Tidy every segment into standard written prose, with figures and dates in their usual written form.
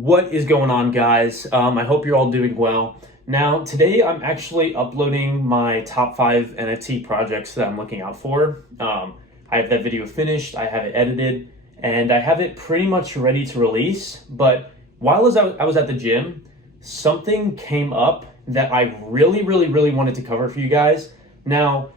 What is going on, guys? I hope you're all doing well. Now, today I'm actually uploading my top 5 NFT projects that I'm looking out for. I have that video finished, I have it edited, and I have it pretty much ready to release. But while I was at the gym, something came up that I really wanted to cover for you guys. Now,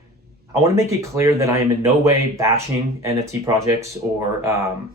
I want to make it clear that I am in no way bashing NFT projects or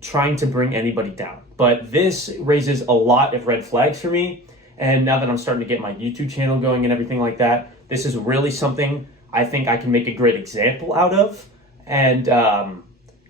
trying to bring anybody down. But this raises a lot of red flags for me. And now that I'm starting to get my YouTube channel going and everything like that, this is really something I think I can make a great example out of. And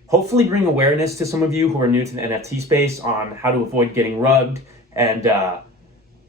hopefully bring awareness to some of you who are new to the NFT space on how to avoid getting rugged. And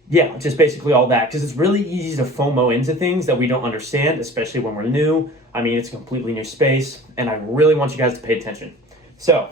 yeah, just basically all that. Because it's really easy to FOMO into things that we don't understand, especially when we're new. I mean, it's a completely new space. And I really want you guys to pay attention. So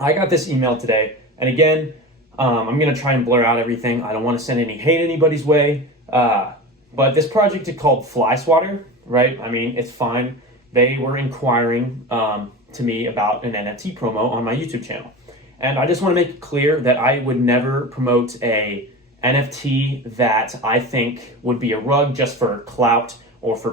I got this email today, and again, I'm going to try and blur out everything. I don't want to send any hate anybody's way, but this project is called Flyswatter, right? I mean, it's fine. They were inquiring to me about an NFT promo on my YouTube channel, and I just want to make it clear that I would never promote a NFT that I think would be a rug just for clout or for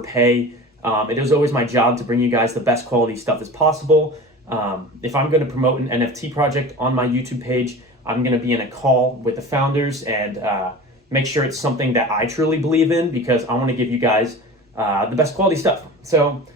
pay. It is always my job to bring you guys the best quality stuff as possible. If I'm going to promote an NFT project on my YouTube page, I'm going to be in a call with the founders and make sure it's something that I truly believe in, because I want to give you guys the best quality stuff. So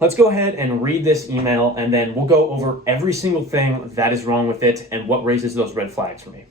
let's go ahead and read this email, and then we'll go over every single thing that is wrong with it and what raises those red flags for me.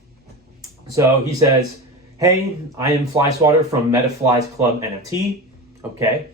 So he says, "Hey, I am Flyswatter from Metafliesclub NFT. Okay.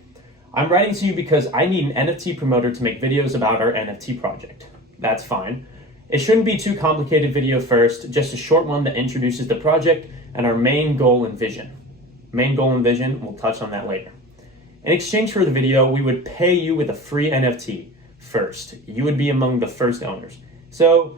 I'm writing to you because I need an NFT promoter to make videos about our NFT project." That's fine. "It shouldn't be too complicated video first, just a short one that introduces the project and our main goal and vision." Main goal and vision, we'll touch on that later. "In exchange for the video, we would pay you with a free NFT first. You would be among the first owners." So,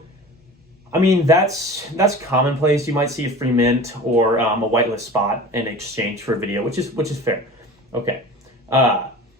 I mean, that's commonplace. You might see a free mint or a whitelist spot in exchange for a video, which is fair. Okay.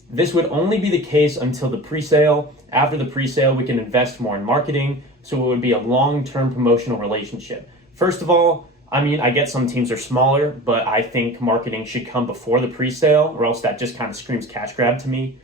This would only be the case until the pre-sale. After the pre-sale, we can invest more in marketing, so it would be a long-term promotional relationship. First of all, I mean, I get some teams are smaller, but I think marketing should come before the pre-sale, or else that just kind of screams cash grab to me.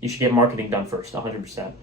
You should get marketing done first, 100%.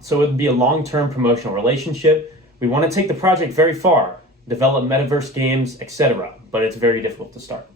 So it would be a long-term promotional relationship. We want to take the project very far, develop metaverse games, etc., but it's very difficult to start.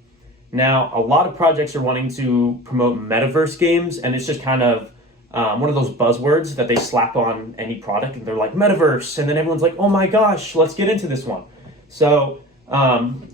Now, a lot of projects are wanting to promote metaverse games, and it's just kind of one of those buzzwords that they slap on any product, and they're like, metaverse, and then everyone's like, oh my gosh, let's get into this one. So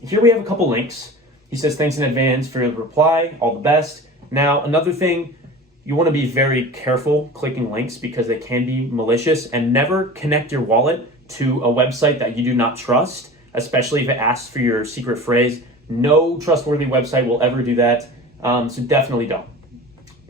here we have a couple links. He says, "Thanks in advance for your reply, all the best." Now, another thing, you want to be very careful clicking links because they can be malicious, and never connect your wallet to a website that you do not trust, especially if it asks for your secret phrase. No trustworthy website will ever do that, so definitely don't.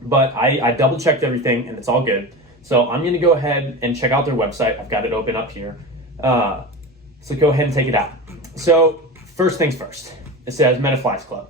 But I double checked everything and it's all good. So I'm gonna go ahead and check out their website. I've got it open up here. So go ahead and take it out. So first things first, it says Metafliesclub.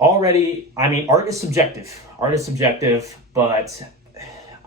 Already, I mean, art is subjective. Art is subjective, but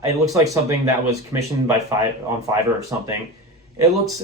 it looks like something that was commissioned by on Fiverr or something. It looks,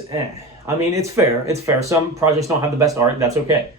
I mean, it's fair. It's fair. Some projects don't have the best art. That's okay.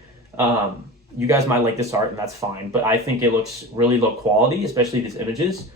You guys might like this art, and that's fine, but I think it looks really low quality, especially these images.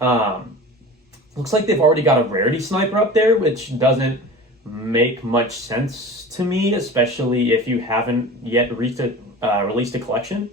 Looks like they've already got a rarity sniper up there, which doesn't make much sense to me, especially if you haven't yet released a collection.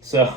So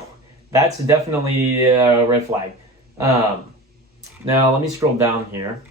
that's definitely a red flag. Now let me scroll down here.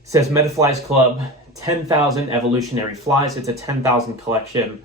It says Metafliesclub, 10,000 evolutionary flies. It's a 10,000 collection,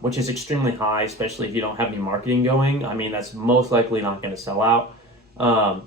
which is extremely high, especially if you don't have any marketing going. I mean, that's most likely not going to sell out.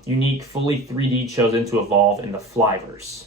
Unique, fully 3D chosen to evolve in the Flyverse.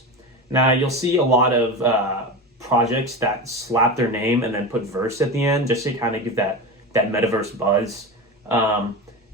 Now, you'll see a lot of projects that slap their name and then put verse at the end, just to kind of give that metaverse buzz.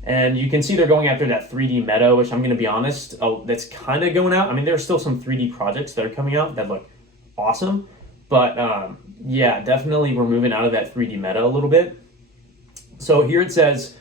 And you can see they're going after that 3D meta, which I'm going to be honest, that's kind of going out. I mean, there are still some 3D projects that are coming out that look awesome, but yeah, definitely we're moving out of that 3D meta a little bit. So here it says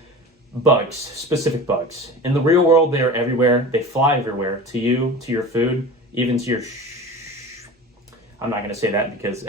bugs, specific bugs. In the real world, they are everywhere. They fly everywhere, to you, to your food, even to your I'm not going to say that because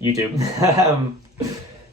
YouTube.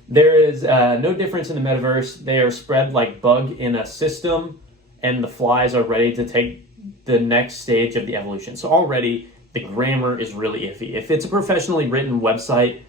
There is no difference in the metaverse. They are spread like bug in a system, and the flies are ready to take the next stage of the evolution. So already the grammar is really iffy. If it's a professionally written website,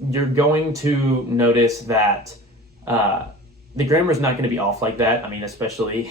you're going to notice that the grammar is not going to be off like that. I mean, especially,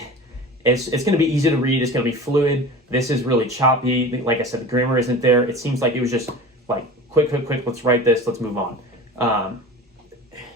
it's going to be easy to read. It's going to be fluid. This is really choppy. Like I said, the grammar isn't there. It seems like it was just like, quick, let's write this, let's move on.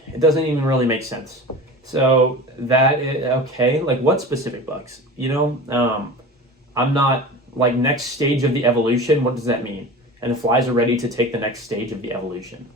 It doesn't even really make sense. So that is, okay, like what specific bugs? You know, I'm not, like, next stage of the evolution, what does that mean? And the flies are ready to take the next stage of the evolution.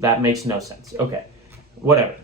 That makes no sense. Okay, whatever.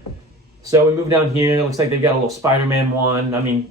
So we move down here. Looks like they've got a little Spider-Man one. I mean,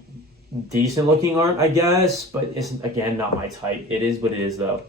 decent looking art, I guess, but it's, again, not my type. It is what it is, though.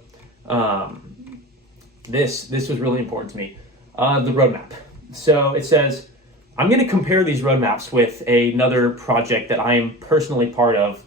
This was really important to me. The roadmap. So it says, I'm going to compare these roadmaps with another project that I am personally part of,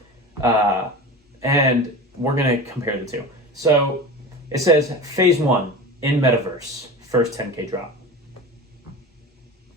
and we're going to compare the two. So it says phase 1 in metaverse, first 10K drop.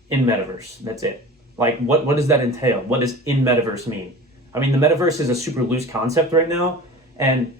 In metaverse, that's it. Like, what does that entail? What does in metaverse mean? I mean, the metaverse is a super loose concept right now, and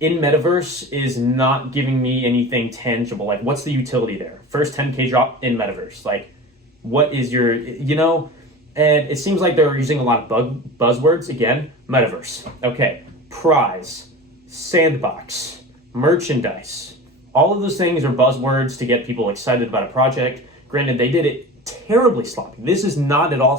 in metaverse is not giving me anything tangible. Like, what's the utility there? First 10K drop in metaverse. Like, what is your, you know? And it seems like they're using a lot of buzzwords. Again, metaverse. Okay, prize, sandbox, merchandise. All of those things are buzzwords to get people excited about a project. Granted, they did it terribly sloppy. This is not at all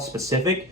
specific.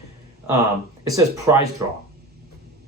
It says prize draw.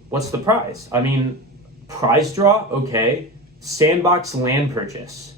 What's the prize? I mean, prize draw, okay. Sandbox land purchase.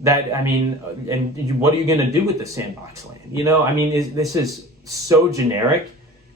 That, I mean, and what are you going to do with the sandbox land? You know, I mean, this is so generic,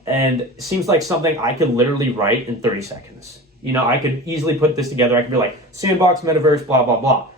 and it seems like something I could literally write in 30 seconds. You know, I could easily put this together. I could be like, sandbox, metaverse, blah, blah,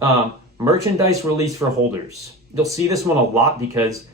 blah. Merchandise release for holders. You'll see this one a lot because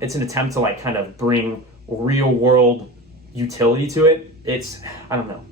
it's an attempt to, like, kind of bring real world utility to it. It's, I don't know.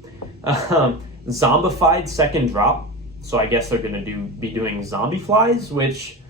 Zombified second drop. So I guess they're going to be doing zombie flies, which,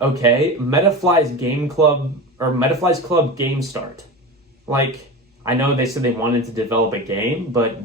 okay. Metafliesclub game start. Like, I know they said they wanted to develop a game, but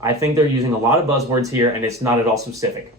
I think they're using a lot of buzzwords here, and it's not at all specific.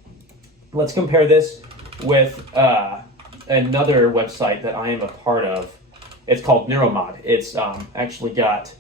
Let's compare this with another website that I am a part of. It's called Neuromod. It's actually got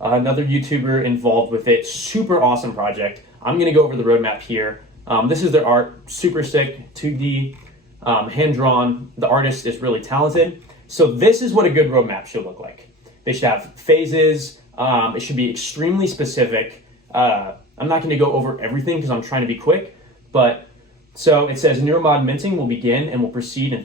another YouTuber involved with it. Super awesome project. I'm going to go over the roadmap here. This is their art. Super sick, 2D, hand-drawn. The artist is really talented. So this is what a good roadmap should look like. They should have phases. It should be extremely specific. I'm not going to go over everything because I'm trying to be quick. But so it says Neuromod minting will begin and will proceed in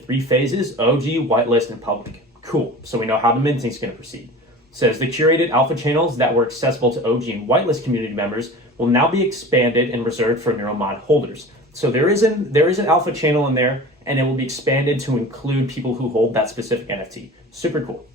3 phases: OG, whitelist, and public. Cool. So we know how the minting is going to proceed. It says the curated alpha channels that were accessible to OG and whitelist community members will now be expanded and reserved for Neuromod holders. So there is an alpha channel in there, and it will be expanded to include people who hold that specific NFT. Super cool.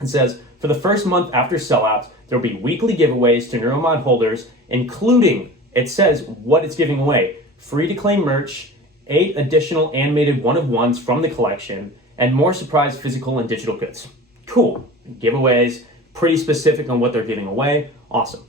It says, for the first month after sellout, there will be weekly giveaways to Neuromod holders, including, it says what it's giving away: free to claim merch, 8 additional animated one-of-ones from the collection, and more surprise physical and digital goods. Cool. Giveaways, pretty specific on what they're giving away. Awesome.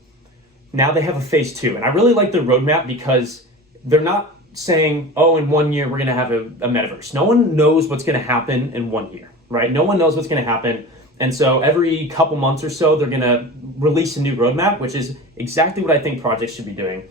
Now they have a phase 2, and I really like the roadmap because they're not saying, oh, in 1 year we're going to have a metaverse. No one knows what's going to happen in 1 year, right? No one knows what's going to happen. And so every couple months or so, they're going to release a new roadmap, which is exactly what I think projects should be doing.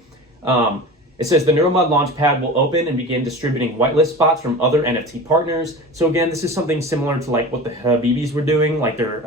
It says the Neuromod Launch Pad will open and begin distributing whitelist spots from other NFT partners. So again, this is something similar to like what the Habibis were doing, like their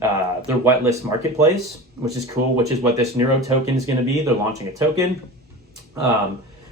whitelist marketplace, which is cool, which is what this Neuro token is going to be. They're launching a token.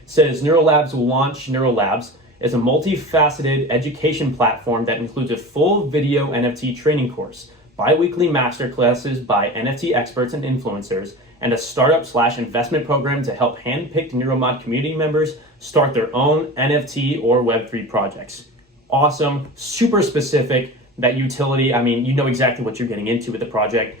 Says Neurolabs will launch. Neurolabs is a multifaceted education platform that includes a full video NFT training course, bi-weekly masterclasses by NFT experts and influencers, and a startup/investment program to help hand-picked Neuromod community members start their own NFT or Web3 projects. Awesome, super specific, that utility. I mean, you know exactly what you're getting into with the project.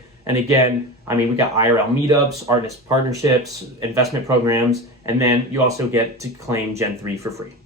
And again, I mean, we got IRL meetups, artist partnerships, investment programs, and then you also get to claim Gen 3 for free.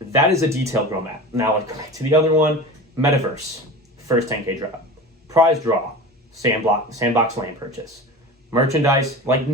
That is a detailed roadmap. Now let's go back to the other one, Metaverse, first 10K drop, prize draw, sandbox land purchase, merchandise. Like,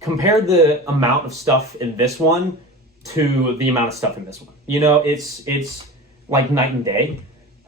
compare the amount of stuff in this one to the amount of stuff in this one. You know, it's like night and day.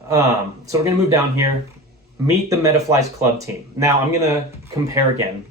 So we're gonna move down here. Meet the Metafliesclub team. Now I'm gonna compare again.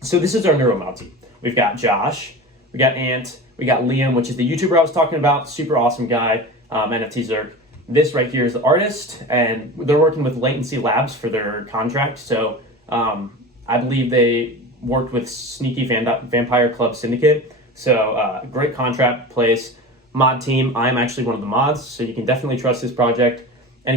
So this is our Neuromod team. We've got Josh, we got Ant, we got Liam, which is the YouTuber I was talking about, super awesome guy, NFT Zerk. This right here is the artist, and they're working with Latency Labs for their contract. So I believe they worked with Sneaky Vampire Club Syndicate. So great contract place. Mod team, I'm actually one of the mods, so you can definitely trust this project. And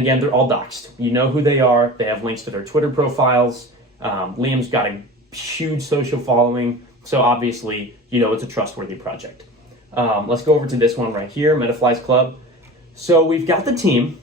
again, they're all doxed. You know who they are. They have links to their Twitter profiles. Liam's got a huge social following. So obviously, you know it's a trustworthy project. Let's go over to this one right here, Metafliesclub. So we've got the team,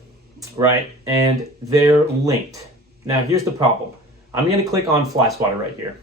right? And they're linked. Now here's the problem. I'm going to click on Flyswatter right here.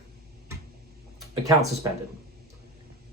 Account suspended.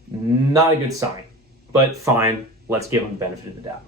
Not a good sign, but fine. Let's give them the benefit of the doubt.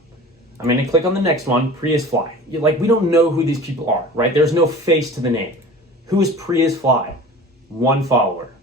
I'm going to click on the next one, Prius Fly. We don't know who these people are, right? There's no face to the name. Who is Prius Fly? 1 follower.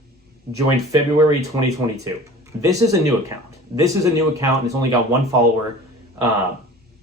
Joined February 2022. This is a new account. And it's only got 1 follower.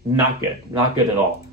Not good. Not good at all.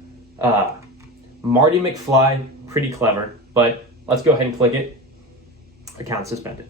Marty McFly, pretty clever, but let's go ahead and click it. Account suspended.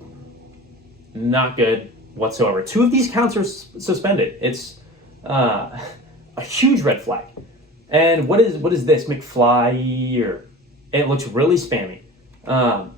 Not good whatsoever. 2 of these accounts are suspended. It's a huge red flag. And what is this, McFly? Or it looks really spammy. Connor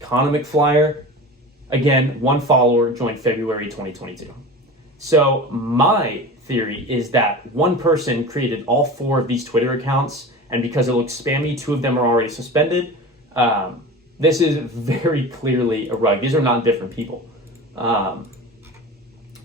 McFlyer, again, 1 follower, joined February 2022. So my theory is that one person created all 4 of these Twitter accounts, and because it looks spammy, 2 of them are already suspended. This is very clearly a rug. These are not different people.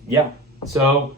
Yeah, so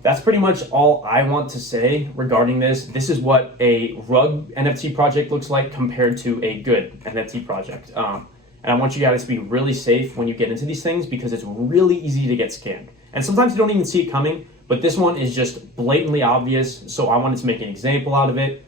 that's pretty much all I want to say regarding this. This is what a rug NFT project looks like compared to a good NFT project. And I want you guys to be really safe when you get into these things because it's really easy to get scammed. And sometimes you don't even see it coming, but this one is just blatantly obvious. So I wanted to make an example out of it.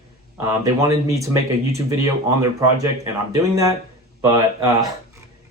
They wanted me to make a YouTube video on their project, and I'm doing that. But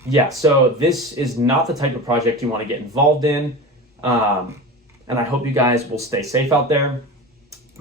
yeah, so this is not the type of project you want to get involved in. And I hope you guys will stay safe out there.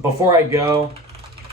Before I go,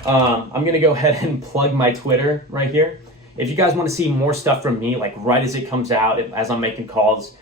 I'm gonna go ahead and plug my Twitter right here. If you guys want to see more stuff from me, like right as it comes out, as I'm making calls,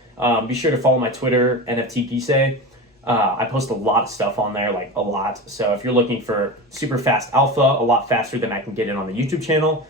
be sure to follow my Twitter, NFT Pise. I post a lot of stuff on there, like a lot. So if you're looking for super fast alpha, a lot faster than I can get it on the YouTube channel,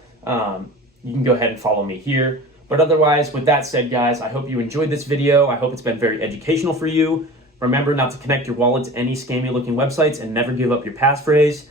you can go ahead and follow me here. But otherwise, with that said, guys, I hope you enjoyed this video. I hope it's been very educational for you. Remember not to connect your wallet to any scammy looking websites and never give up your passphrase.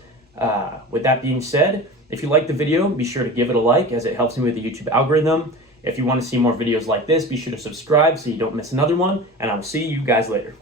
With that being said, if you liked the video, be sure to give it a like as it helps me with the YouTube algorithm. If you want to see more videos like this, be sure to subscribe so you don't miss another one, and I will see you guys later.